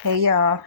Hey y'all,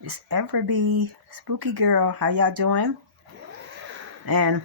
it's Everby Spooky Girl. How y'all doing? And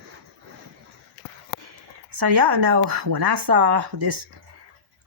so y'all know when I saw this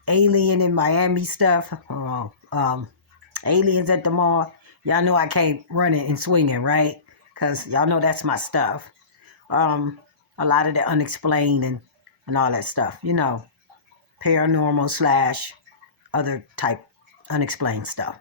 alien in Miami stuff, aliens at the mall, y'all know I came running and swinging, right? Because y'all know that's my stuff. Um, a lot of the unexplained and all that stuff, paranormal slash other type unexplained stuff.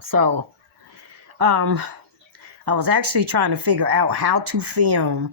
So, um, I was actually trying to figure out how to film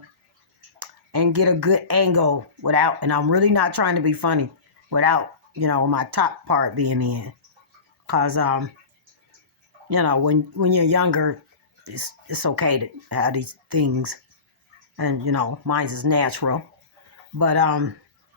and get a good angle without, and I'm really not trying to be funny, without, my top part being in. Cause, when you're younger, it's okay to have these things and, mine's is natural. But,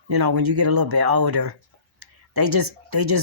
when you get a little bit older, they just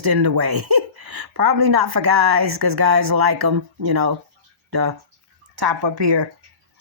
in the way. Probably not for guys, because guys like them, the top up here.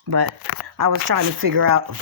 But I was trying to figure out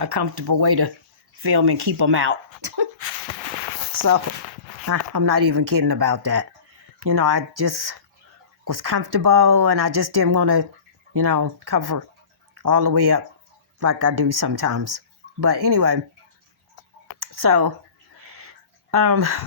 a comfortable way to film and keep them out. So I'm not even kidding about that. I just was comfortable and I just didn't want to, cover all the way up like I do sometimes. But anyway, so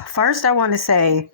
first I want to say,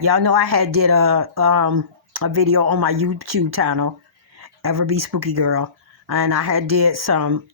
y'all know I had did a video on my YouTube channel, Everby Spooky Girl, and I had did some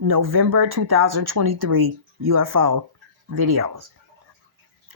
November 2023 UFO videos.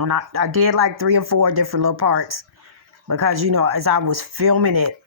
And I did like 3 or 4 different little parts because, as I was filming it,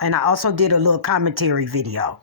and I also did a little commentary video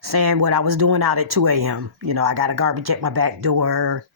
saying what I was doing out at 2 a.m. I got a garbage at my back door.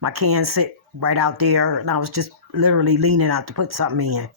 My can sit right out there, and I was just literally leaning out to put something in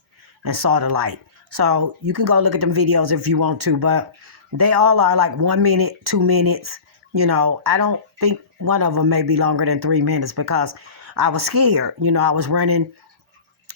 and saw the light. So you can go look at them videos if you want to, but they all are like 1 minute, 2 minutes. I don't think one of them may be longer than 3 minutes because I was scared. I was running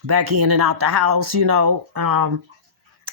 back in and out the house, and,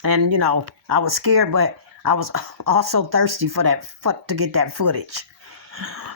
I was scared, but I was also thirsty to get that footage.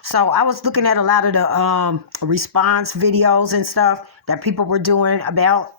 So I was looking at a lot of the response videos and stuff that people were doing about,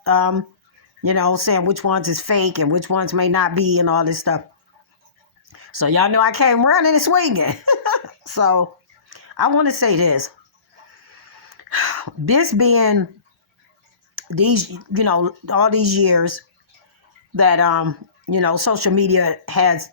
saying which ones is fake and which ones may not be and all this stuff. So y'all know I came running and swinging. So I want to say this. This being these, all these years that, social media has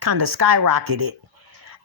kind of skyrocketed.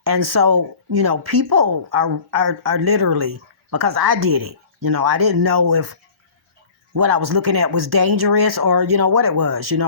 And so, people are literally, because I did it, I didn't know if what I was looking at was dangerous or, what it was, and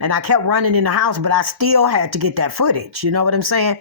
I kept running in the house, but I still had to get that footage. You know what I'm saying?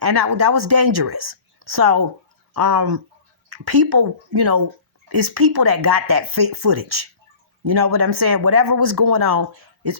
And that was dangerous. So, people, it's people that got that footage. You know what I'm saying? Whatever was going on,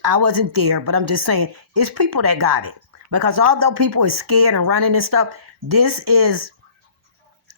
I wasn't there, but I'm just saying it's people that got it. Because although people are scared and running and stuff, this is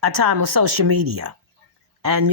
a time of social media. And,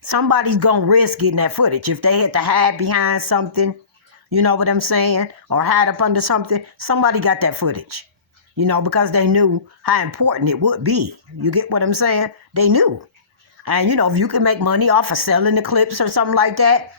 somebody's going to risk getting that footage. If they had to hide behind something, you know what I'm saying? Or hide up under something, somebody got that footage. Because they knew how important it would be. You get what I'm saying? They knew. And, if you can make money off of selling the clips or something like that,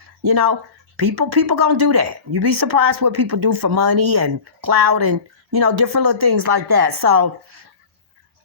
people gonna do that. You'd be surprised what people do for money and clout and, different little things like that. So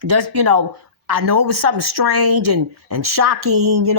just, I know it was something strange and shocking,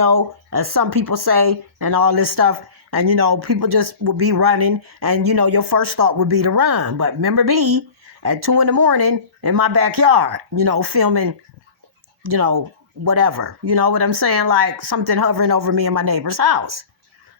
as some people say and all this stuff. And, people just would be running and, your first thought would be to run. But remember me at 2 a.m. in my backyard, filming, whatever. You know what I'm saying? Like something hovering over me in my neighbor's house.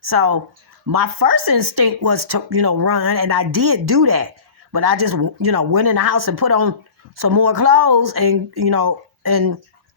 So my first instinct was to, run, and I did do that. But I just, went in the house and put on some more clothes and,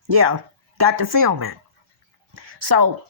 got to filming. So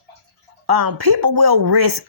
people will risk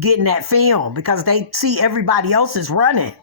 getting that film because they see everybody else is running.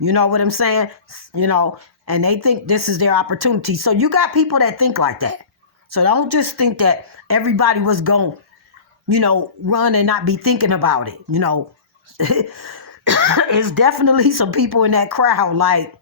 You know what I'm saying? And they think this is their opportunity. So you got people that think like that. So don't just think that everybody was going to, run and not be thinking about it. It's definitely some people in that crowd, like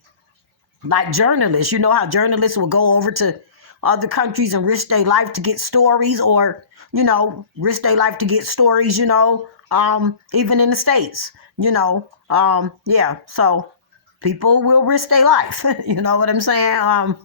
journalists. You know how journalists will go over to other countries and risk their life to get stories, or, risk their life to get stories, even in the States, yeah. So people will risk their life, you know what I'm saying,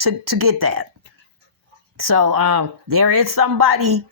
to get that. So there is somebody's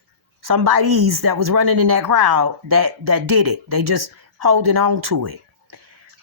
that was running in that crowd that did it. They just holding on to it.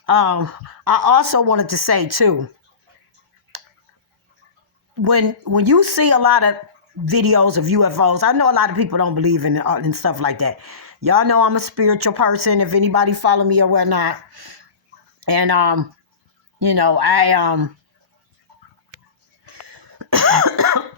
I also wanted to say too, when you see a lot of videos of UFOs, I know a lot of people don't believe in it and stuff like that. Y'all know I'm a spiritual person, if anybody follow me or whatnot. And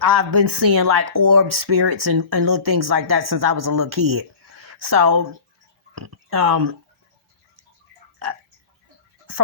I've been seeing like orb spirits and little things like that since I was a little kid. So from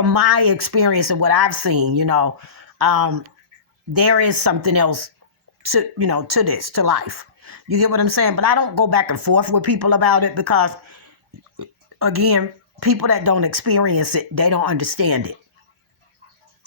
my experience and what I've seen, there is something else to this, to life. You get what I'm saying? But I don't go back and forth with people about it because, again, people that don't experience it, they don't understand it.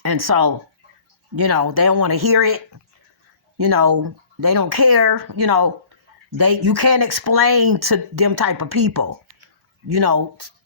And so, they don't want to hear it. They don't care. You can't explain to them type of people,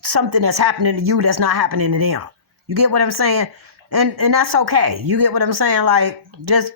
something that's happening to you that's not happening to them. You get what I'm saying? And that's okay. You get what I'm saying? Like, just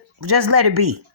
let it be.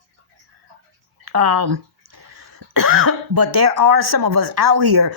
But there are some of us out here,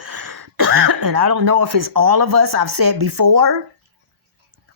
and I don't know if it's all of us, I've said before,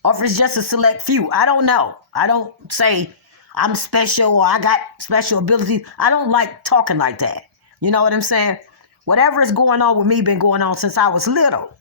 or if it's just a select few. I don't know. I don't say I'm special or I got special abilities. I don't like talking like that. You know what I'm saying? Whatever is going on with me been going on since I was little.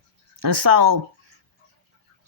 And so,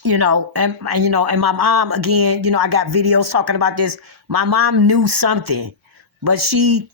and my mom, again, I got videos talking about this. My mom knew something, but she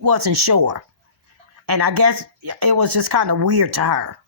wasn't sure. And I guess it was just kind of weird to her.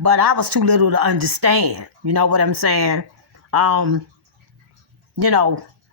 But I was too little to understand. You know what I'm saying?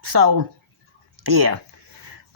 So, yeah.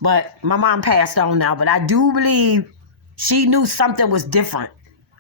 But my mom passed on now. But I do believe she knew something was different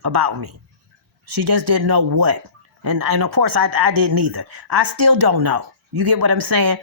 about me. She just didn't know what. And of course, I didn't either. I still don't know. You get what I'm saying?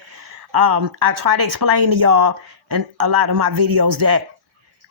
I try to explain to y'all in a lot of my videos that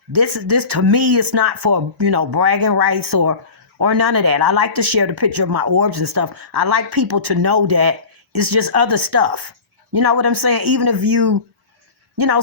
this to me is not for, bragging rights or none of that. I like to share the picture of my orbs and stuff. I like people to know that it's just other stuff. You know what I'm saying? Even if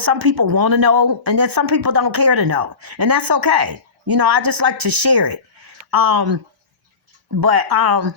some people want to know, and then some people don't care to know. And that's okay. I just like to share it. But I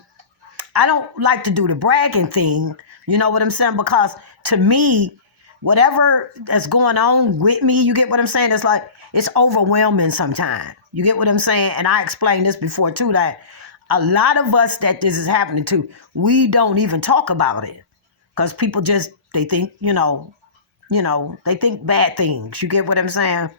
don't like to do the bragging thing. You know what I'm saying? Because to me, whatever that's going on with me, you get what I'm saying? It's like, it's overwhelming sometimes. You get what I'm saying? And I explained this before too, that a lot of us that this is happening to, we don't even talk about it. Because people just, they think, they think bad things. You get what I'm saying?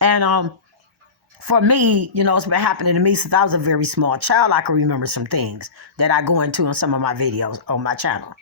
And for me, it's been happening to me since I was a very small child. I can remember some things that I go into in some of my videos on my channel.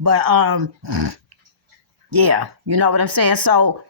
But yeah, you know what I'm saying? So,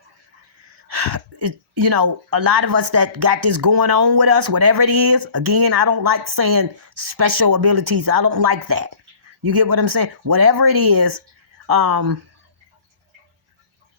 a lot of us that got this going on with us, whatever it is, again, I don't like saying special abilities. I don't like that. You get what I'm saying? Whatever it is, I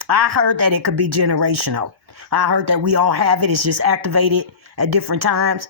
heard that it could be generational. I heard that we all have it. It's just activated at different times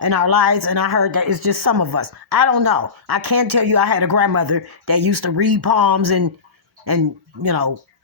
in our lives. And I heard that it's just some of us. I don't know. I can tell you I had a grandmother that used to read palms and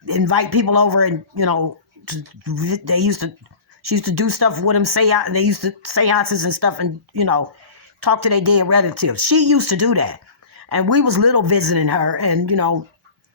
invite people over and, she used to do stuff with them, they used to seances and stuff and, talk to their dead relatives. She used to do that. And we was little visiting her and,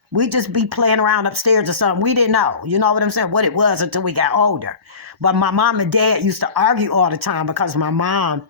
we just be playing around upstairs or something. We didn't know, you know what I'm saying, what it was until we got older. But my mom and dad used to argue all the time because my mom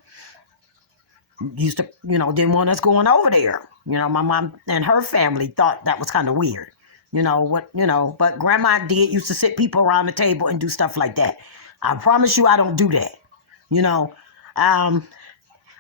used to, didn't want us going over there. My mom and her family thought that was kind of weird. But grandma used to sit people around the table and do stuff like that. I promise you I don't do that.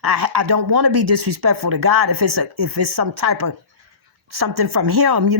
I don't want to be disrespectful to God if it's some type of something from him,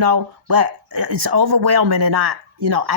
but it's overwhelming and I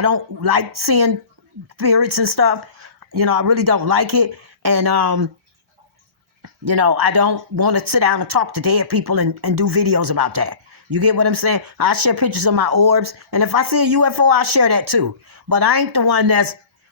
don't like seeing spirits and stuff. I really don't like it. And, I don't want to sit down and talk to dead people and do videos about that. You get what I'm saying? I share pictures of my orbs. And if I see a UFO, I'll share that too. But I ain't the one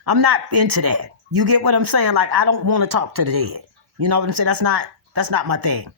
I'm not into that. You get what I'm saying? Like, I don't want to talk to the dead. You know what I'm saying? That's not my thing.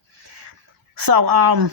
So,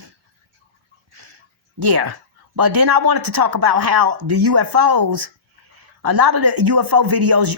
yeah. But then I wanted to talk about how the UFOs, a lot of the UFO videos,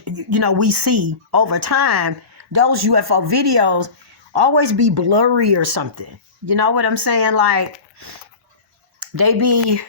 we see over time, those UFO videos always be blurry or something. You know what I'm saying? Like, they be,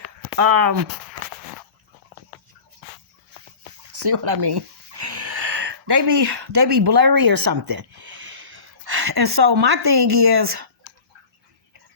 see what I mean? They be blurry or something. And so my thing is,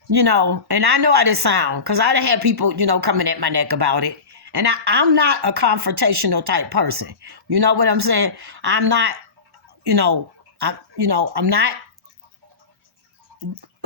and I know how this sound, because I done had people, coming at my neck about it. And I'm not a confrontational type person. You know what I'm saying? I'm not, I'm not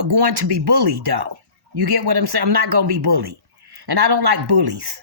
going to be bullied, though. You get what I'm saying? I'm not going to be bullied. And I don't like bullies,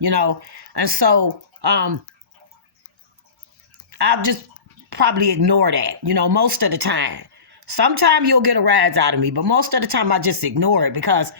And so I'll just probably ignore that, most of the time. Sometimes you'll get a rise out of me, but most of the time I just ignore it because,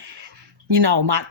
my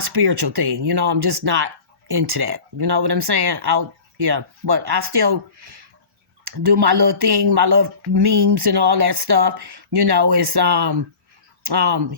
spiritual thing, I'm just not into that. You know what I'm saying? But I still do my little thing, my little memes and all that stuff. It's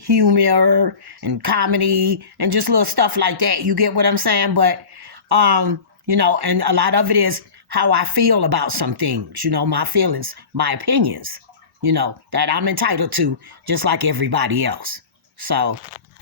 humor and comedy and just little stuff like that. You get what I'm saying? But, and a lot of it is how I feel about some things, my feelings, my opinions, that I'm entitled to just like everybody else. So,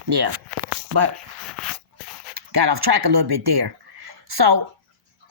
yeah. But got off track a little bit there. So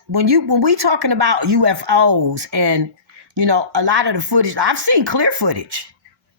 when we talking about UFOs and, a lot of the footage, I've seen clear footage.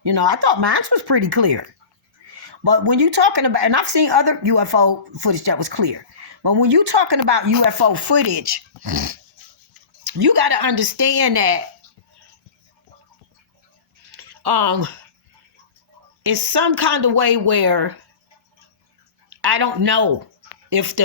I thought mine was pretty clear. But when you talking about, and I've seen other UFO footage that was clear. But when you talking about UFO footage, you got to understand that it's some kind of way where I don't know if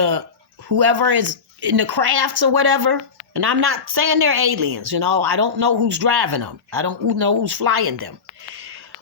whoever is in the crafts or whatever, and I'm not saying they're aliens, I don't know who's driving them. I don't know who's flying them.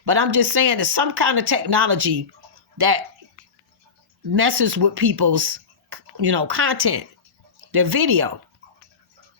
But I'm just saying there's some kind of technology that messes with people's, content, their video.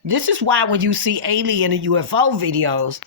This is why when you see alien and UFO videos,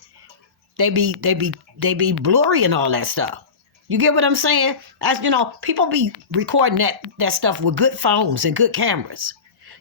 they be blurry and all that stuff. You get what I'm saying? As people be recording that stuff with good phones and good cameras.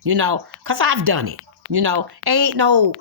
Because I've done it. Ain't no,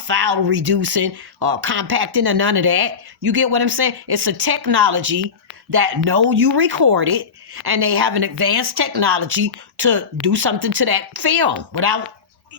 file reducing or compacting or none of that. You get what I'm saying? It's a technology that know you recorded, and they have an advanced technology to do something to that film without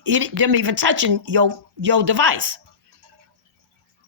them even touching your device.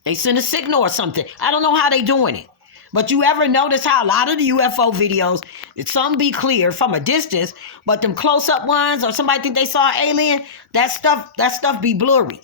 They send a signal or something. I don't know how they doing it. But you ever notice how a lot of the UFO videos, some be clear from a distance, but them close-up ones or somebody think they saw an alien, that stuff be blurry.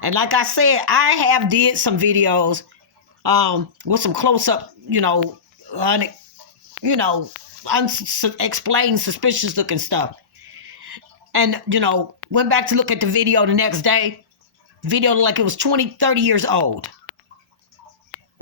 And like I said, I did some videos with some close-up, unexplained, suspicious looking stuff. And, went back to look at the video the next day. Video looked like it was 20, 30 years old.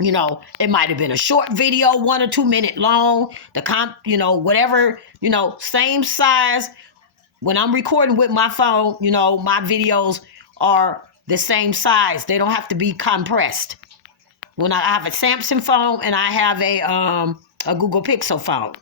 It might have been a short video, 1 or 2 minute long, whatever, same size. When I'm recording with my phone, my videos are the same size. They don't have to be compressed. When I have a Samsung phone and I have a Google Pixel phone.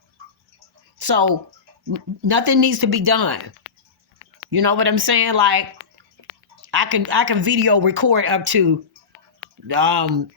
So nothing needs to be done. You know what I'm saying? Like I can video record up to a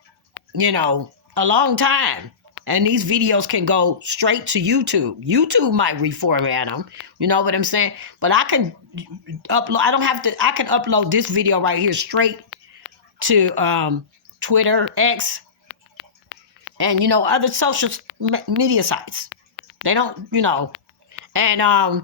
long time. And these videos can go straight to YouTube. YouTube might reformat them. You know what I'm saying? But I can upload, I can upload this video right here straight to Twitter, X, and, other social media sites. They don't, and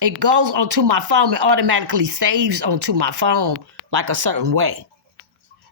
it goes onto my phone. It automatically saves onto my phone like a certain way.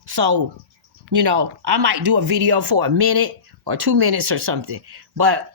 So, I might do a video for a minute or 2 minutes or something. But,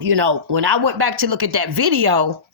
when I went back to look at that video,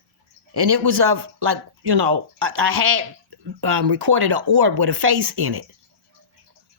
and it was of like, I had recorded an orb with a face in it.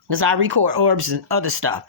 Because I record orbs and other stuff.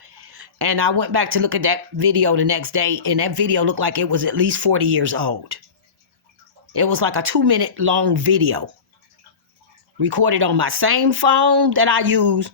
And I went back to look at that video the next day, and that video looked like it was at least 40 years old. It was like a 2-minute long video recorded on my same phone that I used.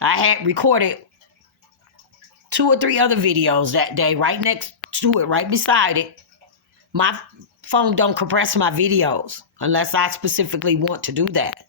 I had recorded 2 or 3 other videos that day right next to it, right beside it. My phone don't compress my videos unless I specifically want to do that.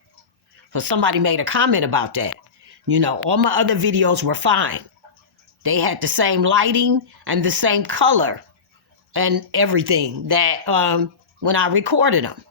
So somebody made a comment about that. You know, all my other videos were fine. They had the same lighting and the same color and everything that when I recorded them.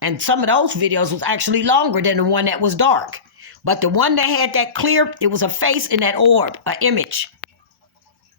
And some of those videos was actually longer than the one that was dark. But the one that had that clear, it was a face in that orb, an image.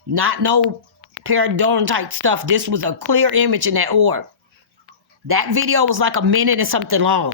Not no paradorn type stuff. This was a clear image in that orb. That video was like a minute and something long.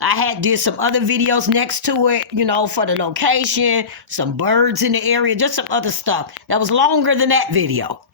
I did some other videos next to it, you know, for the location, some birds in the area, just some other stuff that was longer than that video.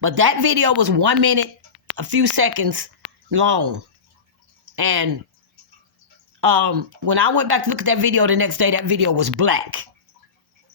But that video was 1 minute, a few seconds long. And when I went back to look at that video the next day, that video was black.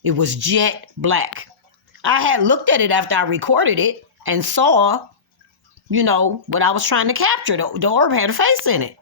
It was jet black. I had looked at it after I recorded it and saw, you know, what I was trying to capture. The orb had a face in it.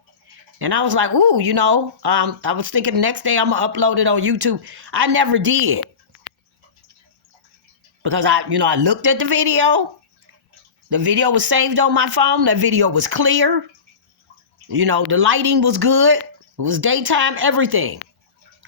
And I was like, ooh, you know, I was thinking the next day I'm going to upload it on YouTube. I never did. Because I looked at the video. The video was saved on my phone. That video was clear. You know, the lighting was good. It was daytime, everything.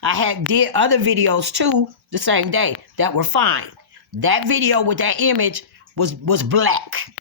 I did other videos too the same day that were fine. That video with that image was black.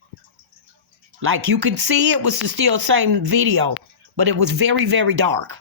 Like you could see it was still the same video. But it was very, very dark.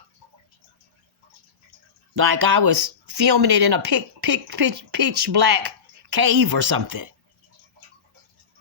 Like I was filming it in a pitch black cave or something.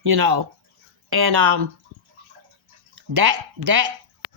You know. And that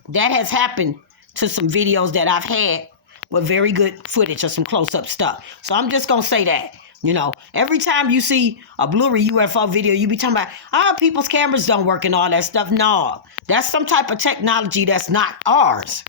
has happened to some videos that I've had with very good footage or some close-up stuff. So I'm just going to say that. You know, every time you see a blurry UFO video, you be talking about, people's cameras don't work and all that stuff. No, that's some type of technology that's not ours.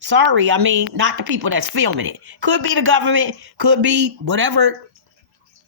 Sorry, I mean, not the people that's filming it. Could be the government, could be whatever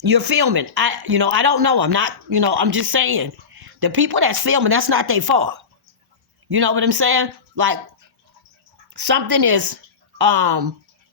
you're filming. I don't know. I'm not, I'm just saying. The people that's filming, that's not their fault. You know what I'm saying? Like, something is,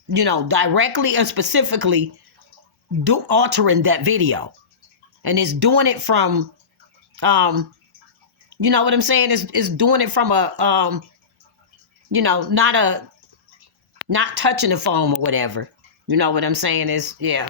directly and specifically altering that video, and it's doing it from you know what I'm saying, it's doing it from a not touching the phone or whatever, you know what I'm saying, is yeah.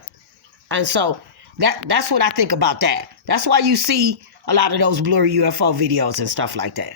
And so that's what I think about that. That's why you see a lot of those blurry UFO videos and stuff like that.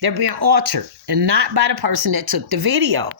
They're being altered, and not by the person that took the video.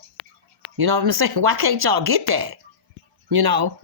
You know what I'm saying? Why can't y'all get that? You know,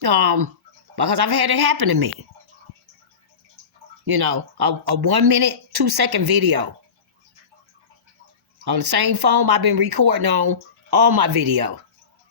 because I've had it happen to me. You know, a 1 minute, 2 second video on the same phone I've been recording on all my video.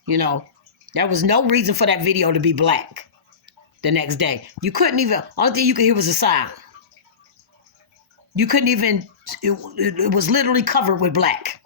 You know, there was no reason for that video to be black the next day. You couldn't even, only thing you could hear was a sound. You couldn't even, it was literally covered with black.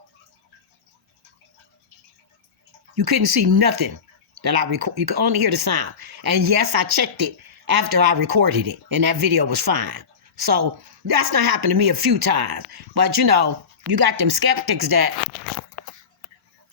You couldn't see nothing that I record. You could only hear the sound. And yes, I checked it after I recorded it, and that video was fine. So that's not happened to me a few times. But you know, you got them skeptics that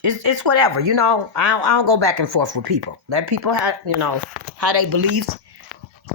it's whatever. You know, I don't go back and forth with people. Let people have, how they believe.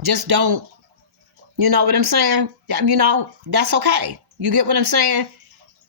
Just don't. You know what I'm saying? You know, that's okay. You get what I'm saying?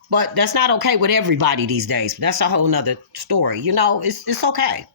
But that's not okay with everybody these days. That's a whole nother story. You know, it's okay.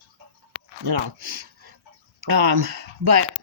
You know. But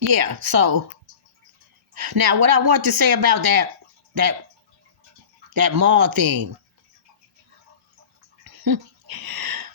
yeah, so now what I want to say about that mall thing.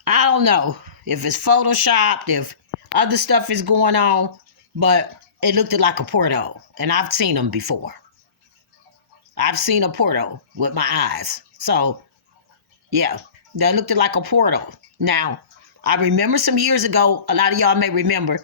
I don't know if it's photoshopped, if other stuff is going on, but it looked like a portal, and I've seen them before. I've seen a portal with my eyes. So, yeah, that looked like a portal. Now, I remember some years ago, a lot of y'all may remember,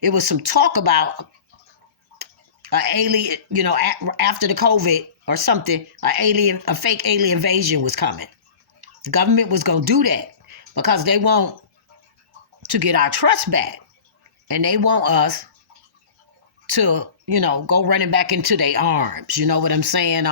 it was some talk about an alien, after the COVID or something, a fake alien invasion was coming. The government was going to do that because they want to get our trust back. and they want us to, go running back into their arms. You know what I'm saying?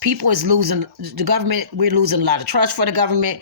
People is losing the government. We're losing a lot of trust for the government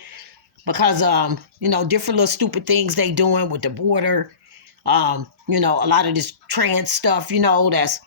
because, different little stupid things they doing with the border. A lot of this trans stuff, that's,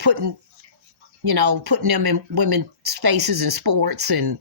putting them in women's spaces in sports and,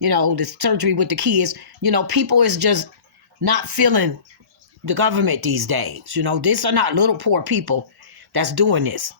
the surgery with the kids. People is just not feeling the government these days. These are not little poor people that's doing this.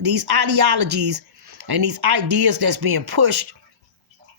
These ideologies and these ideas that's being pushed,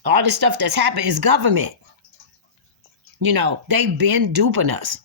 all this stuff that's happened is government. They've been duping us.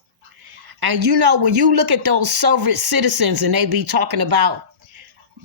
And when you look at those Soviet citizens and they be talking about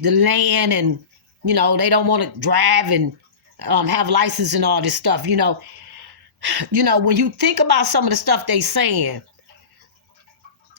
the land and, they don't want to drive and have license and all this stuff, when you think about some of the stuff they saying,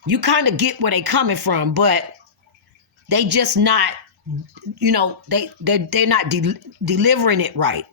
you kind of get where they coming from, but they just not, they're not delivering it right.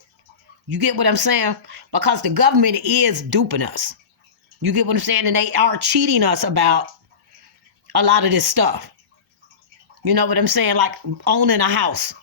You get what I'm saying? Because the government is duping us. You get what I'm saying? And they are cheating us about a lot of this stuff. You know what I'm saying? Like owning a house.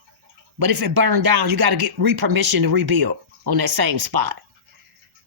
But if it burned down, you got to get permission to rebuild on that same spot.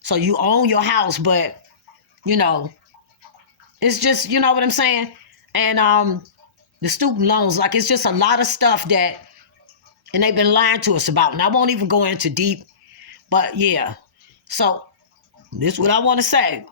So you own your house, but, it's just, you know what I'm saying? And the student loans, like it's just a lot of stuff that, and they've been lying to us about. And I won't even go into deep, but yeah. So this is what I want to say.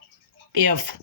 If,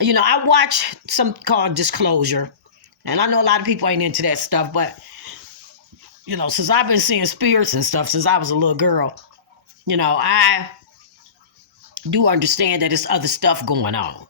I watch some called Disclosure, and I know a lot of people ain't into that stuff, but, since I've been seeing spirits and stuff since I was a little girl, I do understand that there's other stuff going on.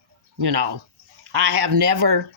I have never,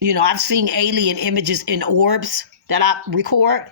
I've seen alien images in orbs that I record,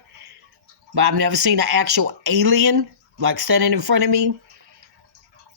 but I've never seen an actual alien like standing in front of me.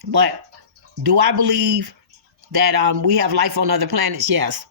But do I believe that we have life on other planets? Yes.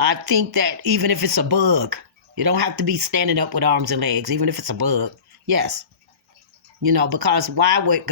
I think that even if it's a bug, you don't have to be standing up with arms and legs, even if it's a bug. Yes. Because why would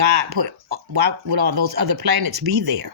all those other planets be there?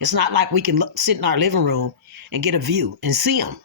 It's not like we can sit in our living room and get a view and see them.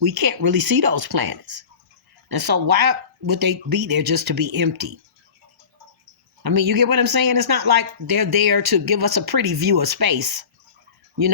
We can't really see those planets. And so why would they be there just to be empty? I mean, you get what I'm saying? It's not like they're there to give us a pretty view of space. You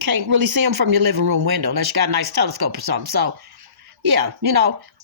can't really see them from your living room window unless you got a nice telescope or something. So, yeah,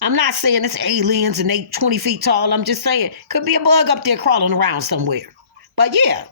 I'm not saying it's aliens and they 20 feet tall. I'm just saying could be a bug up there crawling around somewhere. But yeah,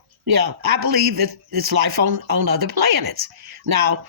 I believe that it's life on other planets. Now,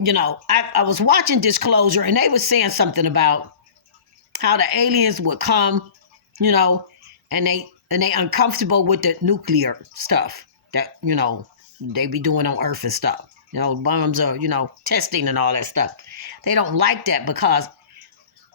I was watching Disclosure and they were saying something about how the aliens would come, and they uncomfortable with the nuclear stuff that, they be doing on Earth and stuff. Bombs are, testing and all that stuff. They don't like that because,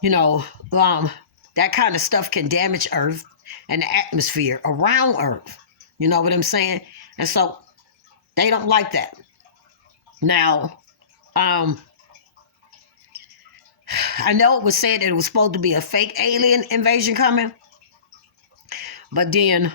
that kind of stuff can damage Earth and the atmosphere around Earth. You know what I'm saying? And so they don't like that. Now, I know it was said that it was supposed to be a fake alien invasion coming. But then,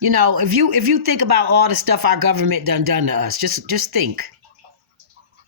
if you think about all the stuff our government done to us, just think.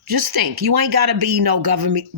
Just think. You ain't gotta be no government,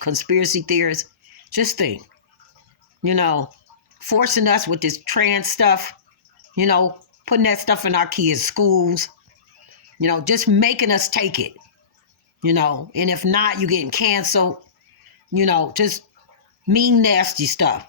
conspiracy theorist. Just think. Forcing us with this trans stuff, putting that stuff in our kids' schools, just making us take it. And if not, you getting canceled, just mean, nasty stuff.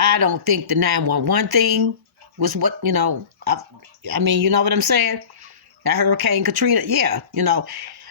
I don't think the 911 thing was what, I mean, you know what I'm saying? That Hurricane Katrina, yeah,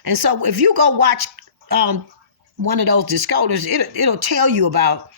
And so if you go watch one of those Disclosures, it'll tell you about,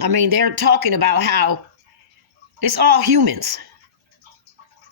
I mean, they're talking about how it's all humans.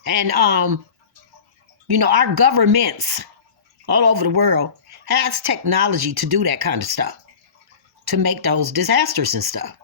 And, our governments all over the world has technology to do that kind of stuff, to make those disasters and stuff,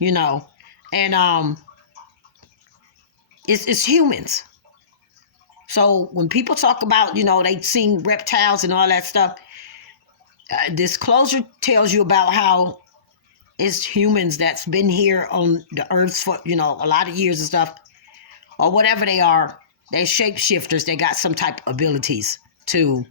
and it's humans. So when people talk about, they seen reptiles and all that stuff, Disclosure tells you about how it's humans that's been here on the earth for, a lot of years and stuff, or whatever they are. They're shapeshifters. They got some type of abilities to,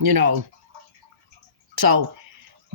you know. So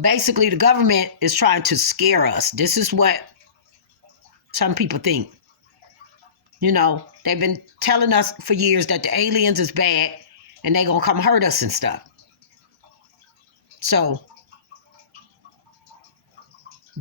basically, the government is trying to scare us. This is what some people think. They've been telling us for years that the aliens is bad and they're going to come hurt us and stuff. So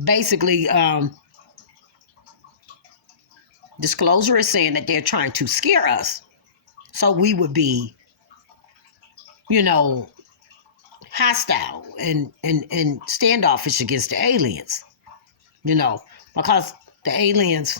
basically, disclosure is saying that they're trying to scare us. So we would be, hostile and standoffish against the aliens, because the aliens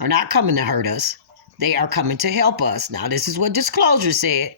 are not coming to hurt us. They are coming to help us. Now, this is what disclosure said.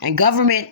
And government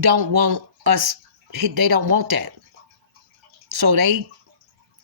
don't want us, they don't want that. So they,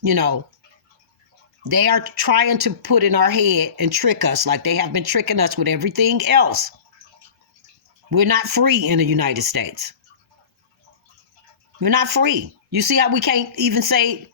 they are trying to put in our head and trick us like they have been tricking us with everything else. We're not free in the United States. We're not free. You see how we can't even say,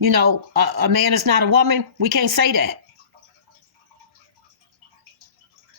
a man is not a woman? We can't say that.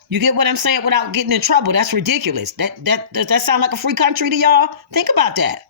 You get what I'm saying? Without getting in trouble. That's ridiculous. Does that sound like a free country to y'all? Think about that.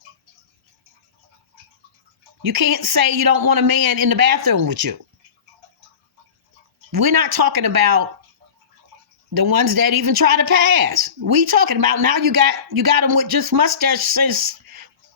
You can't say you don't want a man in the bathroom with you. We're not talking about the ones that even try to pass. We talking about now you got them with just mustaches.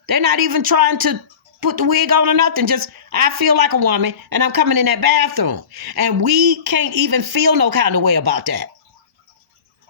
They're not even trying to put the wig on or nothing. Just, I feel like a woman and I'm coming in that bathroom. And we can't even feel no kind of way about that.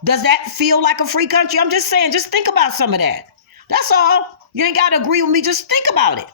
Does that feel like a free country? I'm just saying, just think about some of that. That's all. You ain't got to agree with me. Just think about it.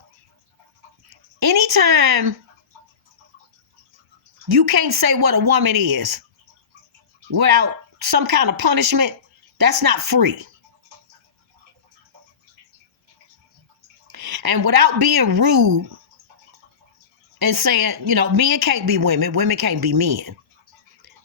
Anytime you can't say what a woman is without some kind of punishment, that's not free. And without being rude and saying, men can't be women, women can't be men.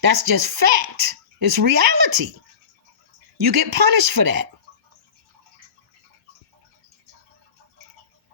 That's just fact. It's reality. You get punished for that.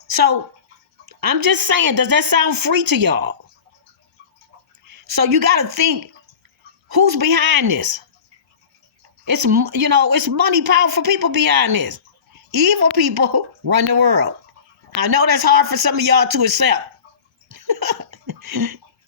So I'm just saying, does that sound free to y'all? So you got to think, who's behind this? It's money, powerful people behind this. Evil people run the world. I know that's hard for some of y'all to accept.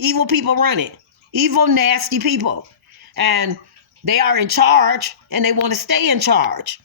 Evil people run it. Evil, nasty people. And they are in charge and they want to stay in charge.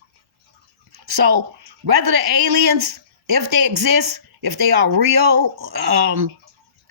So whether the aliens, if they exist, if they are real,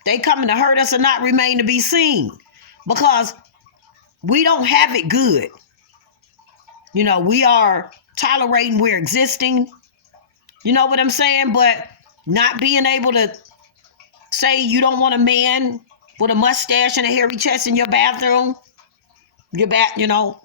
they coming to hurt us or not remain to be seen. Because we don't have it good. We are tolerating, we're existing. You know what I'm saying? But not being able to say you don't want a man with a mustache and a hairy chest in your bathroom,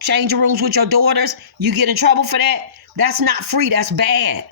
changing rooms with your daughters, you get in trouble for that. That's not free. That's bad.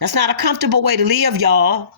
That's not a comfortable way to live, y'all.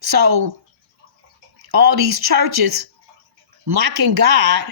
So all these churches mocking God,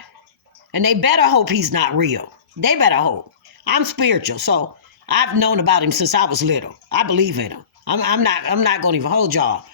and they better hope he's not real. They better hope. I'm spiritual, so I've known about him since I was little. I believe in him. I'm not going to even hold y'all.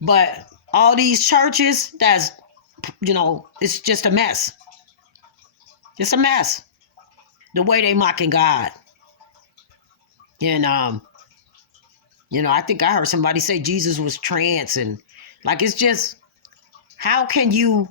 But all these churches, that's, it's just a mess. It's a mess. The way they mocking God. And, I think I heard somebody say Jesus was trans, and like, it's just, how can you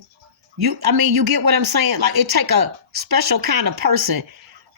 get what I'm saying? Like, it take a special kind of person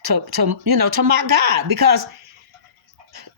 to mock God, because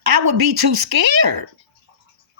I would be too scared.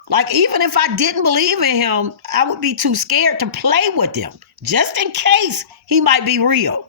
Like, even if I didn't believe in him, I would be too scared to play with him, just in case he might be real.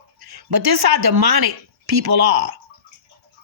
But this is how demonic people are.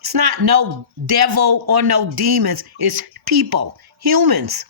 It's not no devil or no demons. It's people, humans.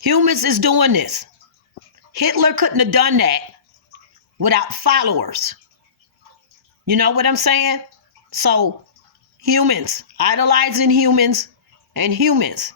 Humans is doing this. Hitler couldn't have done that without followers. You know what I'm saying? So humans, idolizing humans and humans.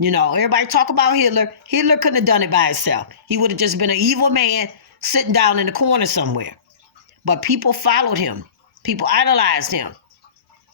Everybody talk about Hitler. Hitler couldn't have done it by himself. He would have just been an evil man sitting down in the corner somewhere. But people followed him. People idolized him.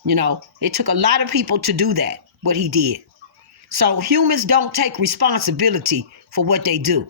You know, it took a lot of people to do that, what he did. So humans don't take responsibility for what they do.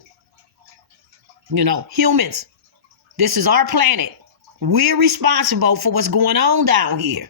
You know, humans, this is our planet. We're responsible for what's going on down here.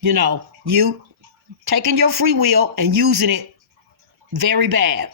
You know, you taking your free will and using it very bad.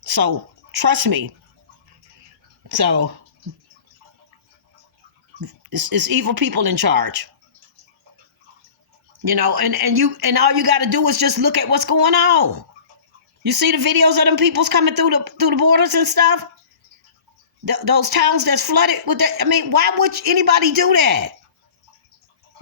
So trust me. So it's evil people in charge. You know, and all you got to do is just look at what's going on. You see the videos of them peoples coming through the borders and stuff? Those towns that's flooded with that. I mean, why would anybody do that?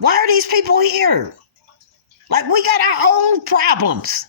Why are these people here? Like, we got our own problems.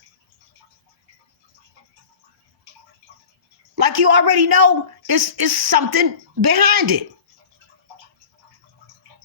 Like, you already know it's something behind it.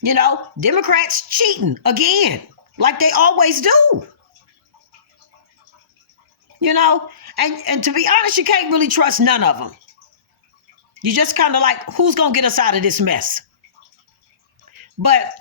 You know, Democrats cheating again, like they always do. You know, and to be honest, you can't really trust none of them. You just kind of like, who's going to get us out of this mess? But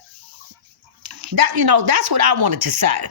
that, you know, that's what I wanted to say.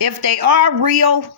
If they are real,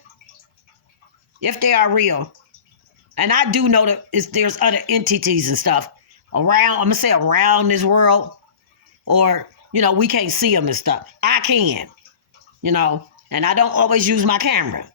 and I do know that there's other entities and stuff around, I'm going to say around this world, or, you know, we can't see them and stuff. I can, you know, and I don't always use my camera.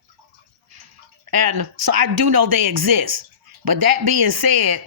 And so I do know they exist. But that being said,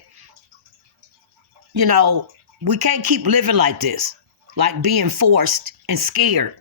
you know, we can't keep living like this, like being forced and scared.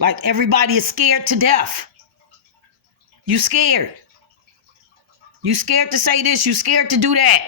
Like everybody is scared to death. You scared. You scared to say this. You scared to do that.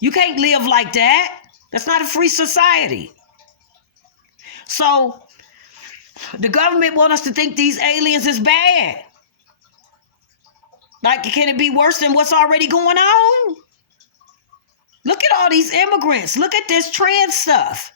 You can't live like that. That's not a free society. So the government want us to think these aliens is bad. Like, can it be worse than what's already going on? Look at all these immigrants. Look at this trans stuff.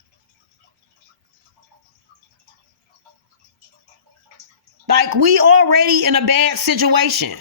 Like, we already in a bad situation.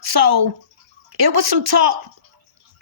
So it was some talk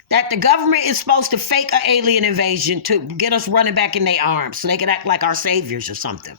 that the government is supposed to fake an alien invasion to get us running back in their arms so they can act like our saviors or something.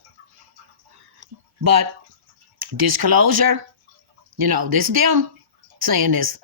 But disclosure, you know, this them saying this.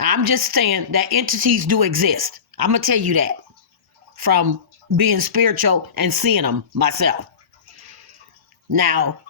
I'm just saying that entities do exist. I'm going to tell you that from being spiritual and seeing them myself. Now,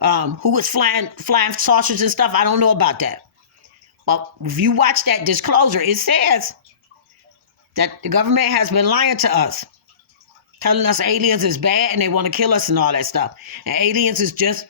who was flying saucers and stuff, I don't know about that. Well, if you watch that disclosure, it says that the government has been lying to us, telling us aliens is bad and they want to kill us and all that stuff. And aliens is just,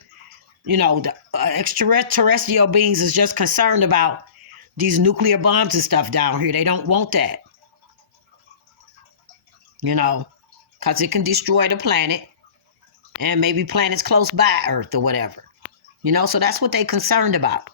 you know, the extraterrestrial beings is just concerned about these nuclear bombs and stuff down here. They don't want that. You know, because it can destroy the planet and maybe planets close by Earth or whatever. You know, so that's what they're concerned about.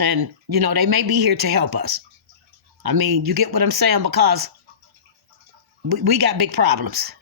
And, you know, they may be here to help us. I mean, you get what I'm saying? Because we got big problems,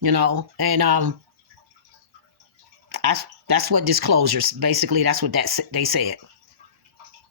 you know, and that's what disclosures, basically, that's what they said.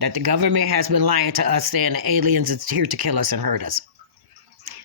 That the government has been lying to us, saying the aliens is here to kill us and hurt us.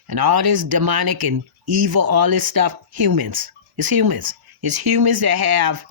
And all this demonic and evil, all this stuff, humans. It's humans. It's humans that have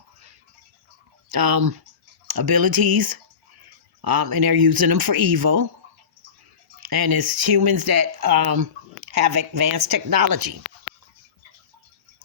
abilities, and they're using them for evil. And it's humans that have advanced technology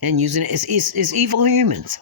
and using it. It's evil humans.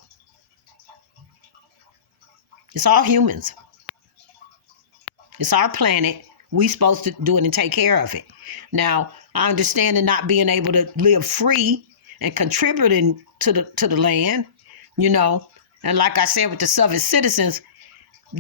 It's all humans. It's our planet. We supposed to do it and take care of it. Now, I understand the not being able to live free and contributing to the land, you know. And like I said with the Southern citizens,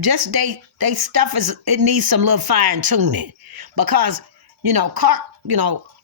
just they stuff it needs some little fine tuning, because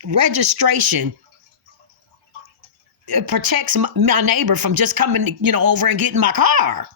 registration, it protects my neighbor from just coming over and getting my car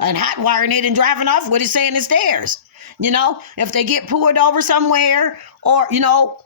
and hot wiring it and driving off with it saying it's theirs. If they get pulled over somewhere or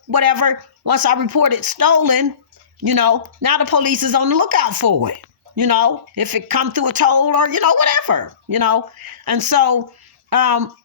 whatever, once I report it stolen, now the police is on the lookout for it. you know, if it come through a toll or, you know, whatever, you know. And so,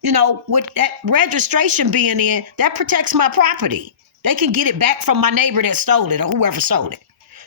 you know, with that registration being in, that protects my property. They can get it back from my neighbor that stole it or whoever stole it.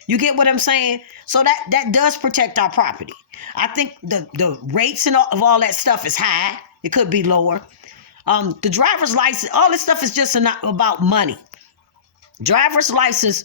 You get what I'm saying? So that does protect our property. I think the rates and of all that stuff is high. It could be lower. The driver's license, all this stuff is just about money. Driver's license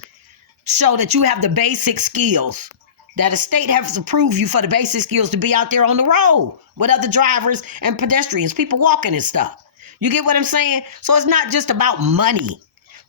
show that you have the basic skills, that a state has to prove you for the basic skills to be out there on the road with other drivers and pedestrians, people walking and stuff. You get what I'm saying? So it's not just about money,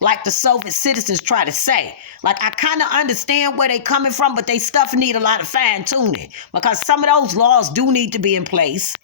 like the Soviet citizens try to say. Like, I kind of understand where they're coming from, but they stuff need a lot of fine tuning, because some of those laws do need to be in place.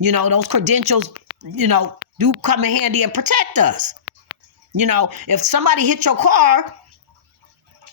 You know, those credentials, you know, do come in handy and protect us. You know, if somebody hit your car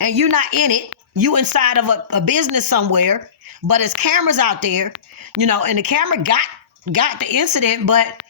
and you're not in it, you inside of a business somewhere, but there's cameras out there, you know, and the camera got the incident, but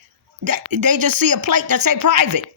they just see a plate that say private.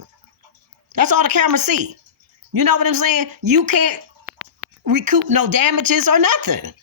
That's all the camera see. You know what I'm saying? You can't recoup no damages or nothing.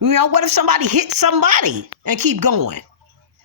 You know, what if somebody hits somebody and keep going?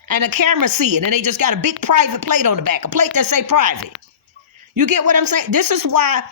And the camera see it, and they just got a big private plate on the back, a plate that say private. You get what I'm saying? This is why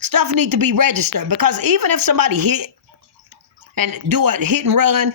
stuff need to be registered, because even if somebody hit and do a hit and run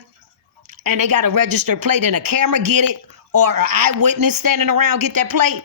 and they got a registered plate and a camera get it, or an eyewitness standing around get that plate,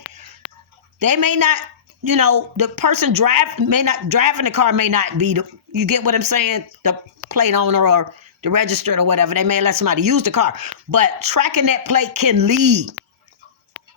they may not, you know, the person driving the car may not be you get what I'm saying, the plate owner or the registered or whatever. They may let somebody use the car, but tracking that plate can lead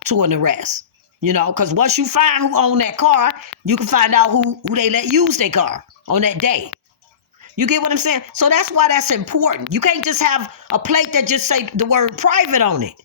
to an arrest. You know, because once you find who owned that car, you can find out who they let use their car on that day. You get what I'm saying? So that's why that's important. You can't just have a plate that just say the word private on it.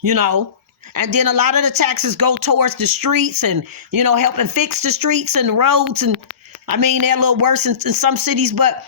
You know, and then a lot of the taxes go towards the streets and, you know, helping fix the streets and the roads. And I mean, they're a little worse in some cities, but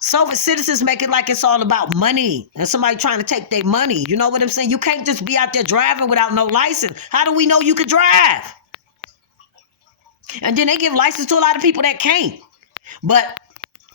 Soviet citizens make it like it's all about money and somebody trying to take their money. You know what I'm saying? You can't just be out there driving without no license. How do we know you could drive? And then they give license to a lot of people that can't. But,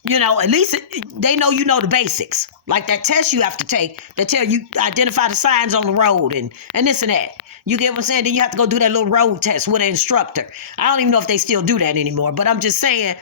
you know, at least they know you know the basics. Like that test you have to take that tell you identify the signs on the road and this and that. You get what I'm saying? Then you have to go do that little road test with an instructor. I don't even know if they still do that anymore. But I'm just saying,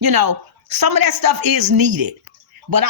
you know, some of that stuff is needed. But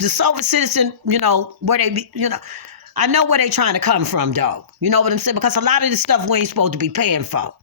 the Soviet citizen, you know, where they be, you know, I know where they trying to come from, dog. You know what I'm saying? Because a lot of this stuff we ain't supposed to be paying for.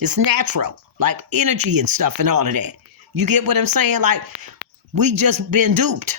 It's natural, like energy and stuff and all of that. You get what I'm saying? Like, we just been duped.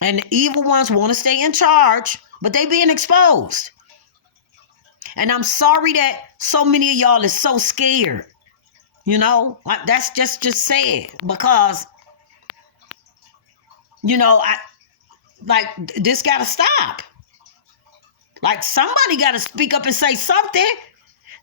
And the evil ones want to stay in charge, but they being exposed. And I'm sorry that so many of y'all is so scared. You know, that's just sad, because, you know, this got to stop. Like, somebody got to speak up and say something.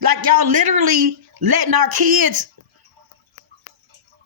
Like, y'all literally letting our kids,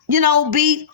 you know, be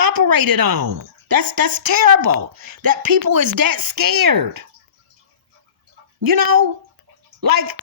operated on. That's terrible. That people is that scared. You know, like,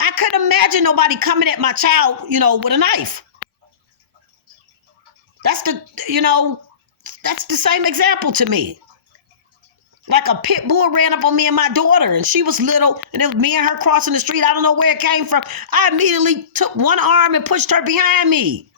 I couldn't imagine nobody coming at my child, you know, with a knife. That's the same example to me. Like a pit bull ran up on me and my daughter, and she was little, and it was me and her crossing the street. I don't know where it came from. I immediately took one arm and pushed her behind me.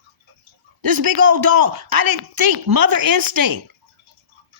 This big old dog. I didn't think, mother instinct.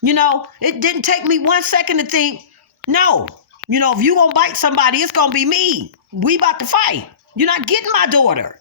You know, it didn't take me 1 second to think, no. You know, if you gonna bite somebody, it's gonna be me. We about to fight. You're not getting my daughter.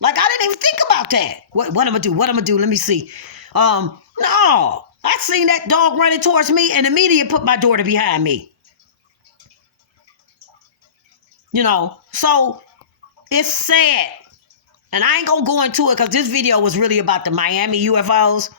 Like, I didn't even think about that. What I'm gonna do? What I'm gonna do? Let me see. No. I seen that dog running towards me and immediately put my daughter behind me. You know, so it's sad. And I ain't gonna go into it because this video was really about the Miami UFOs.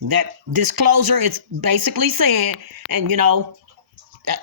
That disclosure, it's basically saying, and you know,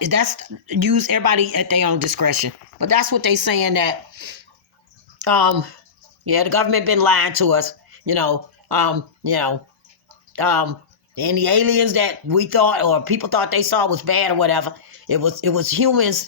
that's use everybody at their own discretion. But that's what they saying, that the government been lying to us, and the aliens that we thought or people thought they saw was bad or whatever. It was humans.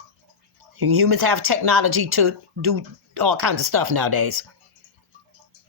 Humans have technology to do all kinds of stuff nowadays.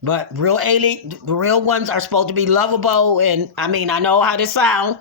But real alien, the real ones are supposed to be lovable. And I mean, I know how this sound.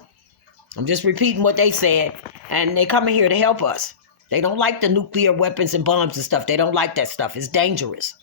I'm just repeating what they said. And they coming here to help us. They don't like the nuclear weapons and bombs and stuff. They don't like that stuff. It's dangerous.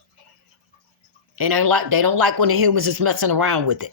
And they don't like when the humans is messing around with it.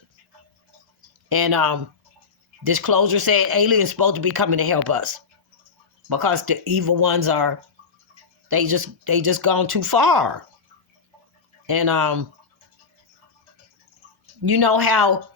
And Disclosure said aliens supposed to be coming to help us. Because the evil ones are, they just gone too far. And you know how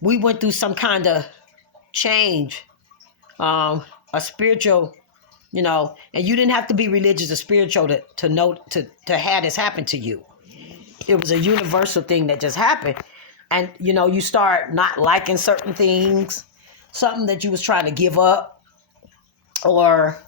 we went through some kind of change, a spiritual, and you didn't have to be religious or spiritual to know to have this happen to you. It was a universal thing that just happened. And you start not liking certain things, something that you was trying to give up, or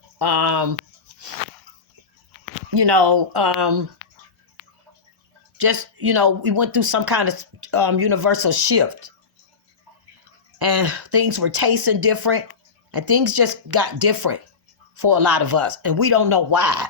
just we went through some kind of universal shift, and things were tasting different, and things just got different for a lot of us, and we don't know why.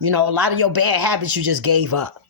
A lot of your bad habits you just gave up.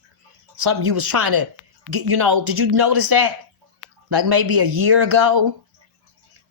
Something you was trying to get. Did you notice that? Like maybe a year ago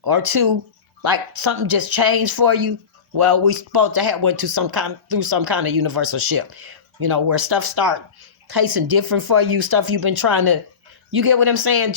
or two, like something just changed for you. Well, we supposed to have went through some kind of universal shift, where stuff start tasting different for you. Stuff you've been trying to, you get what I'm saying?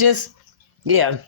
Yeah.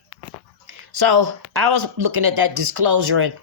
So I was looking at that disclosure, and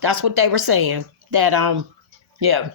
that's what they were saying. That yeah.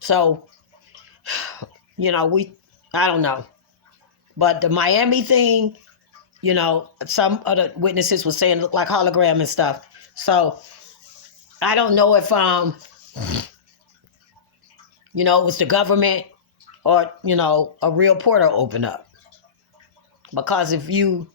So I don't know, but the Miami thing, some other witnesses were saying it looked like hologram and stuff. So I don't know if it was the government or a real portal open up. Because if you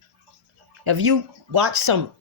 watch some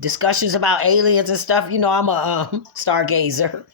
discussions about aliens and stuff, I'm a stargazer,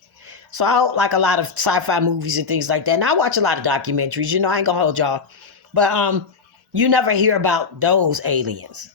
so I like a lot of sci-fi movies and things like that, and I watch a lot of documentaries. I ain't gonna hold y'all, but you never hear about those aliens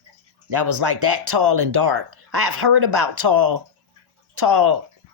that was like that tall and dark. I have heard about tall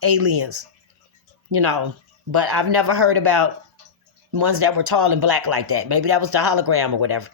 aliens, but I've never heard about ones that were tall and black like that. Maybe that was the hologram or whatever.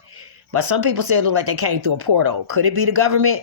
But some people said it looked like they came through a portal. Could it be the government,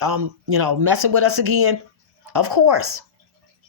messing with us again? Of course.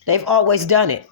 They've always done it.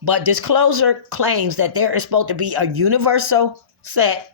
But Disclosure claims that there is supposed to be a universal set,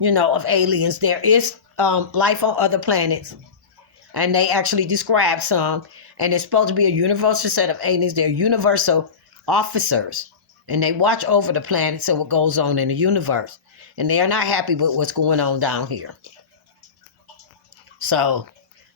of aliens. There is life on other planets. And they actually describe some. And it's supposed to be a universal set of aliens. They're universal officers. And they watch over the planets and what goes on in the universe. And they are not happy with what's going on down here. So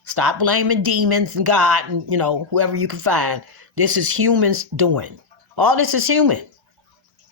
stop blaming demons and God and, whoever you can find. This is humans doing. All this is human.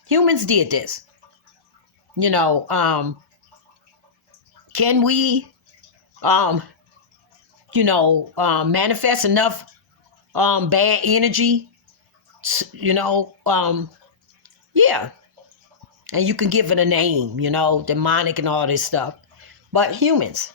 Humans did this. Can we, manifest enough bad energy, yeah. And you can give it a name, demonic and all this stuff. But humans.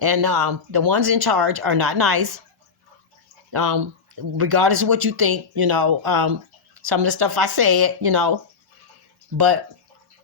And the ones in charge are not nice. Regardless of what you think, some of the stuff I said, but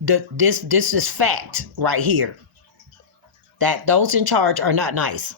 this is fact right here. That those in charge are not nice.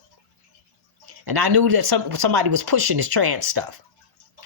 And I knew that somebody was pushing this trans stuff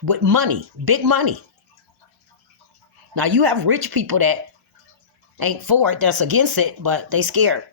with money, big money. Now you have rich people that ain't for it, that's against it, but they scared.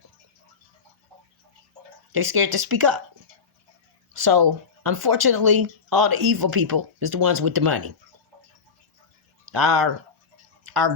They're scared to speak up. So unfortunately, all the evil people is the ones with the money. Our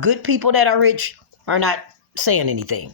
good people that are rich are not saying anything.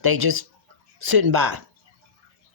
They just sitting by.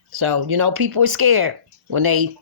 So, people are scared when they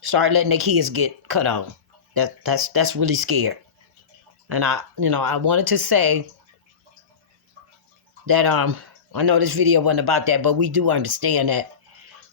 start letting their kids get cut on. That's really scared. And I wanted to say that I know this video wasn't about that, but we do understand that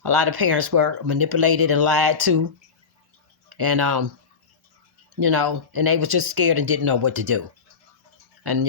a lot of parents were manipulated and lied to. And and they was just scared and didn't know what to do. And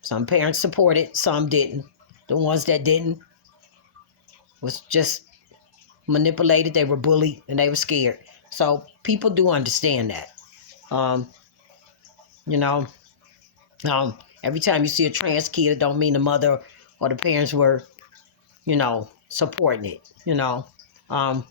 some parents supported, some didn't. The ones that didn't was just manipulated, they were bullied, and they were scared. So people do understand that. Every time you see a trans kid, it don't mean the mother or the parents were, supporting it. I'm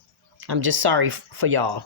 just sorry for y'all.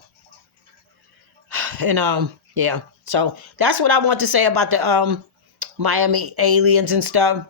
And yeah. So that's what I want to say about the Miami aliens and stuff.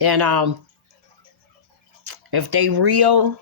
And if they real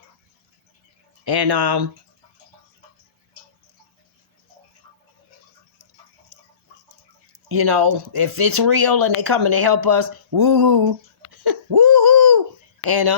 and if it's real and they coming to help us, woohoo, woohoo. And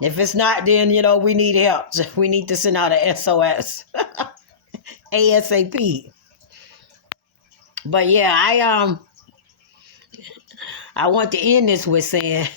if it's not, then we need help. We need to send out a SOS ASAP. But yeah, I want to end this with saying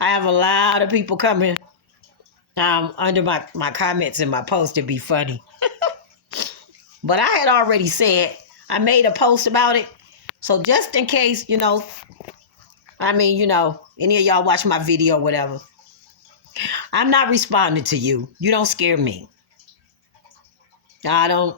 I have a lot of people coming under my comments and my post to be funny. But I had already said, I made a post about it. So just in case, any of y'all watch my video, whatever, I'm not responding to you. You don't scare me. I'm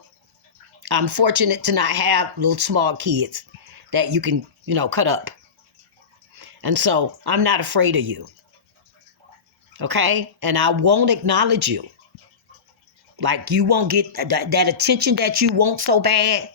fortunate to not have little small kids that you can, cut up. And so I'm not afraid of you. Okay? And I won't acknowledge you. Like you won't get that attention that you want so bad,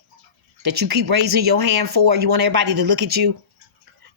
that you keep raising your hand for. You want everybody to look at you.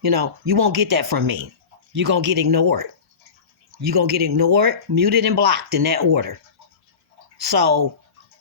You won't get that from me. You're going to get ignored. You're going to get ignored, muted, and blocked in that order. So,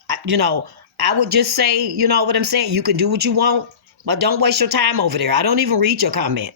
I would just say, you know what I'm saying? You can do what you want, but don't waste your time over there. I don't even read your comment.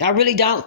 I really don't.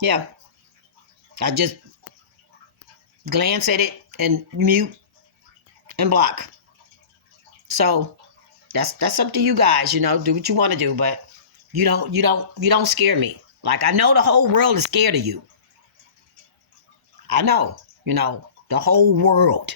Yeah. I just glance at it and mute and block. So that's up to you guys, do what you want to do, but you don't scare me. Like I know the whole world is scared of you. I know, the whole world.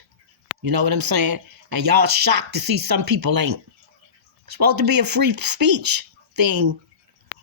You know what I'm saying? And y'all shocked to see some people ain't. It's supposed to be a free speech thing.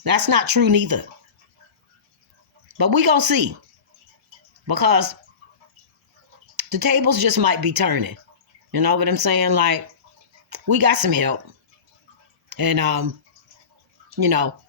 That's not true neither. But we gonna see. Because the tables just might be turning. You know what I'm saying? Like, we got some help. And,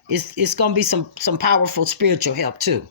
it's going to be some powerful spiritual help, too.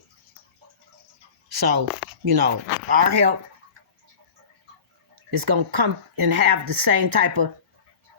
So, our help is going to come and have the same type of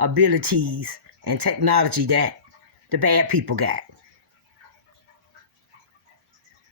abilities and technology that the bad people got.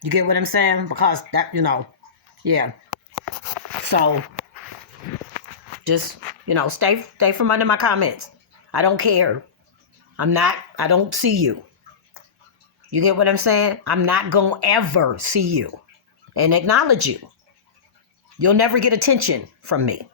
You get what I'm saying? Because that, yeah. So, just, stay from under my comments. I don't care. I don't see you. You get what I'm saying? I'm not going to ever see you and acknowledge you. You'll never get attention from me.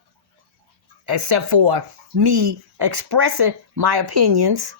Except for me expressing my opinions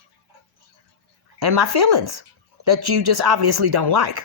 and my feelings that you just obviously don't like.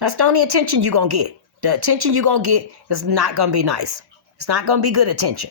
That's the only attention you're going to get. The attention you're going to get is not going to be nice. It's not going to be good attention.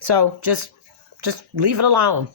So just leave it alone.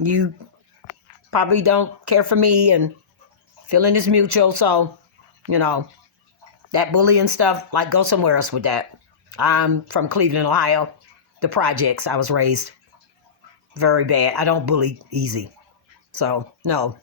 You probably don't care for me and feeling is mutual. So, that bullying stuff, like go somewhere else with that. I'm from Cleveland, Ohio. The projects, I was raised very bad. I don't bully easy. So, no.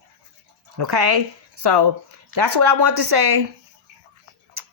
Okay? So, that's what I want to say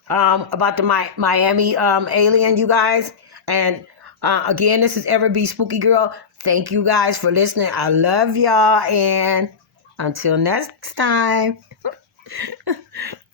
about the Miami alien, you guys. And again, this is Ever Be Spooky Girl. Thank you guys for listening. I love y'all. And until next time,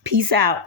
peace out.